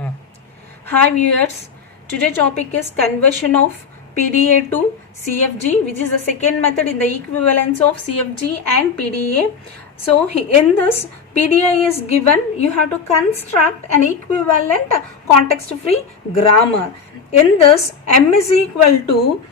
Hi viewers, today topic is conversion of PDA to CFG, which is the second method in the equivalence of CFG and PDA. So in this PDA is given, you have to construct an equivalent context free grammar. In this M is equal to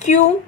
Q,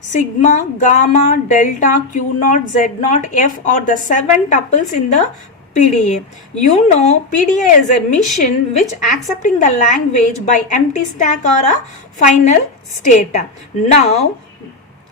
sigma, gamma, delta, Q naught, Z naught, F are the 7 tuples in the PDA. You know PDA is a machine which accepting the language by empty stack or a final state. Now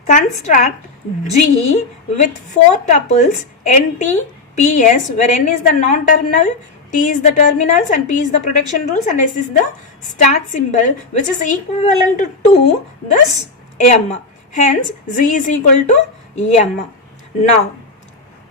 construct G with 4 tuples NT, PS, where N is the non-terminal, T is the terminals and P is the protection rules and S is the start symbol, which is equivalent to this M. Hence Z is equal to M. Now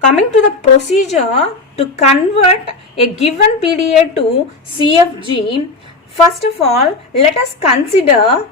coming to the procedure to convert a given PDA to CFG, first of all, let us consider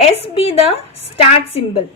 S be the start symbol.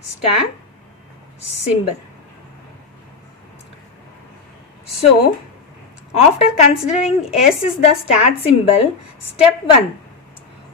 Start symbol. So, after considering S is the start symbol, step 1,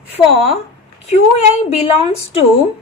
for Qi belongs to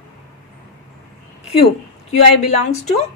Q. Qi belongs to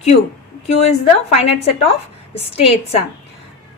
Q. Q is the finite set of states.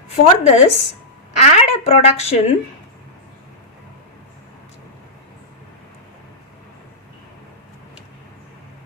For this, add a production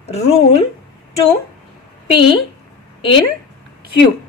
rule to P in Q.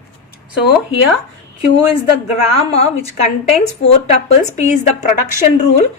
So here Q is the grammar which contains 4 tuples. P is the production rule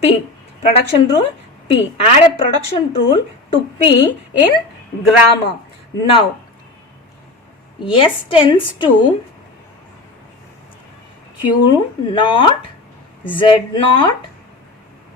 P. Production rule P. Add a production rule to P in grammar. Now S tends to Q naught, Z naught,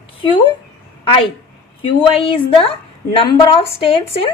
Qi. Qi is the number of states in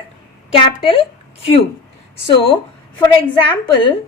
capital Q. So for example,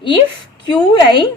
if Qi,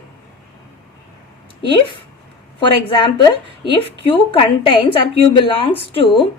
if Q contains or Q belongs to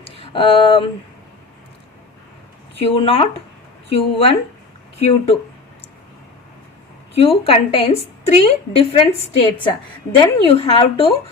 Q0, Q1, Q2. Q contains 3 different states. Then you have to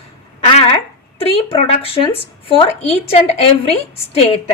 add 3 productions for each and every state.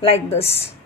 Like this.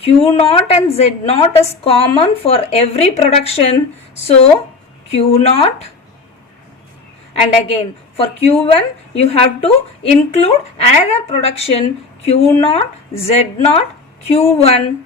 Q0 and Z0 is common for every production. So Q0. And again for Q1 you have to include another production Q0, Z0, Q1.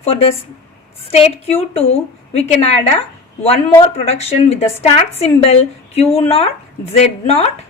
For this state Q2 we can add one more production with the start symbol Q0, Z0,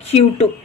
Q2.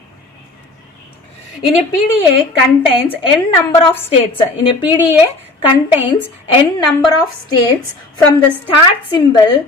In a PDA contains n number of states. In a PDA contains n number of states from the start symbol.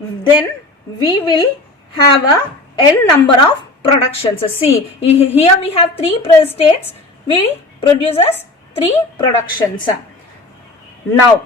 Then we will have a n number of productions. See, here we have 3 states. We produces 3 productions. Now,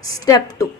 step 2.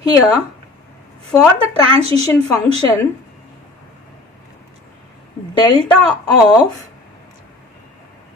Here, for the transition function, delta of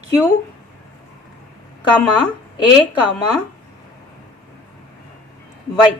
Q, comma, A, comma, Y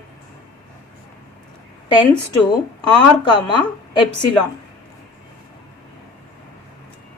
tends to R, comma, epsilon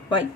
Y.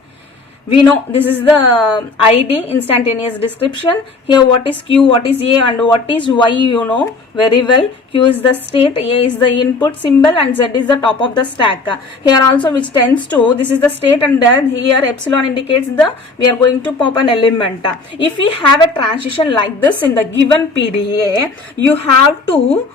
We know this is the ID, instantaneous description. Here what is Q, what is A and what is Y you know very well. Q is the state, A is the input symbol and Z is the top of the stack. Here also which tends to, this is the state and then here epsilon indicates the, we are going to pop an element. If we have a transition like this in the given PDA, you have to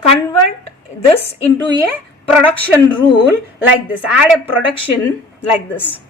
convert this into a production rule like this. Add a production like this.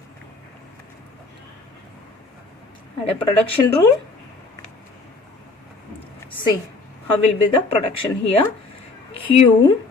Add a production rule. See how will be the production here. Q,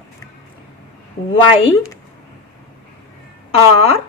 Y, R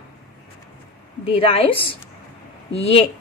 derives A.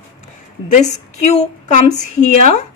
This Q comes here,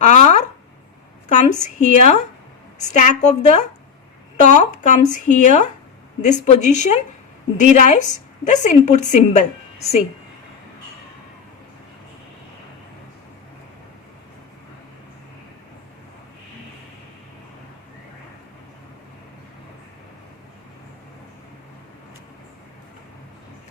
R comes here, stack of the top comes here, this position derives this input symbol. See.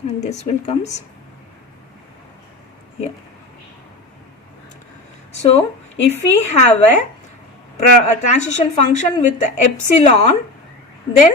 And this will comes here. So if we have a transition function with epsilon, then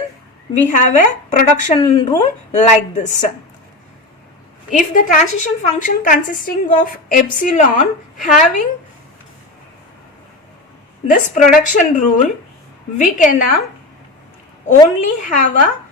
we have a production rule like this. If the transition function consisting of epsilon having this production rule, we can only have a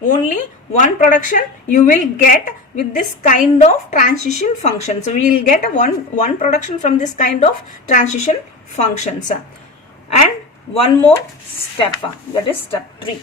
only one production you will get with this kind of transition function. So we will get a one production from this kind of transition functions. And one more step, that is step 3.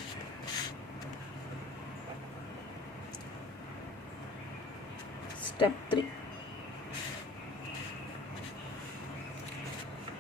Step 3.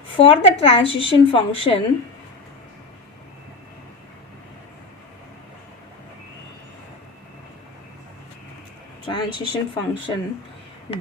For the transition function,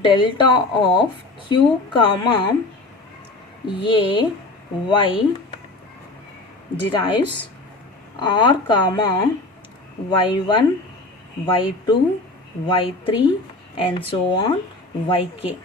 delta of q comma a y derives r comma y1 y2 y3 and so on yk.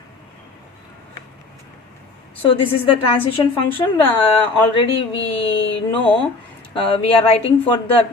So this is the transition function. Already we know we are writing for the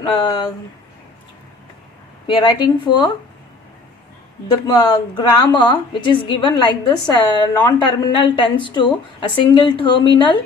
grammar which is given like this. Non-terminal tends to a single terminal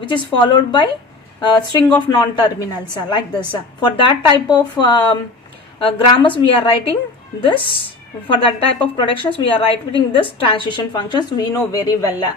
which is followed by a string of non-terminals like this. For that type of grammars we are writing this. For that type of productions we are writing this transition functions, we know very well.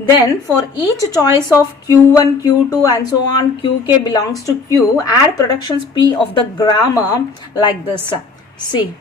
Then for each choice of q1, q2 and so on, qk belongs to q, add productions p of the grammar like this. See,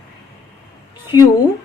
q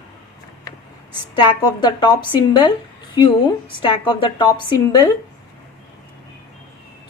stack of the top symbol, q stack of the top symbol,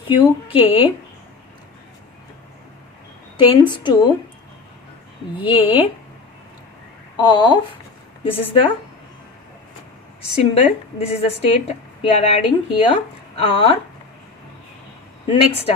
qk tends to a of, this is the symbol, this is the state we are adding here, r. Next,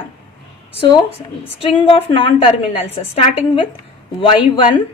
so string of non-terminals starting with y1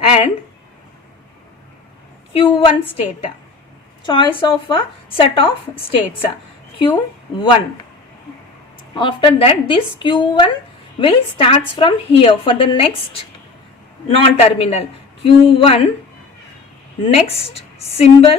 and q1 state, choice of a set of states q1. After that, this q1 will starts from here for the next non-terminal, q1 next symbol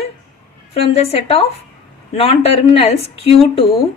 from the set of non-terminals q2,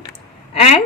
and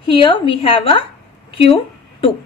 here we have a q2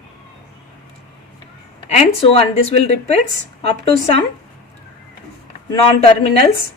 and so on. This will repeats up to some non-terminals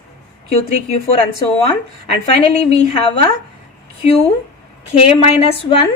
q3, q4 and so on, and finally we have a qk minus 1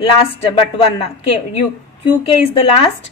last but 1. Qk is the last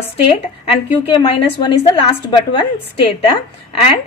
state and qk minus 1 is the last but 1 state, and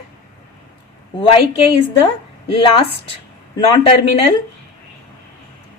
yk is the last non-terminal,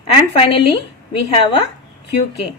and finally we have a qk.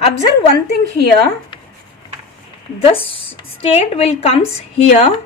Observe one thing here, the state will comes here,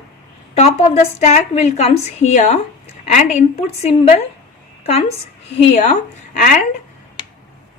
top of the stack will comes here, and input symbol comes here and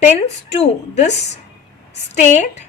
tends to this state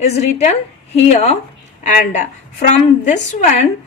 is written here, and from this one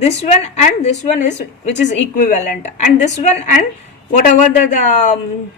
and this one is which is equivalent, and this one and whatever the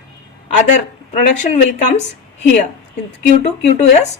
other production will comes here, q2 is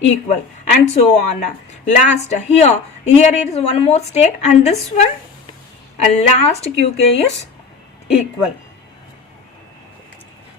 equal and so on. Last here it is one more state and this one, and last qk is equal.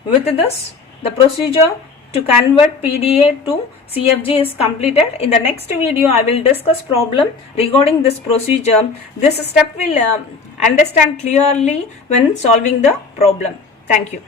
With this, the procedure to convert PDA to CFG is completed. In the next video, I will discuss problem regarding this procedure. This step will understand clearly when solving the problem. Thank you.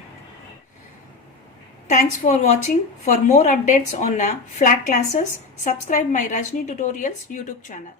Thanks for watching. For more updates on flat classes, subscribe my Rajni Tutorials YouTube channel.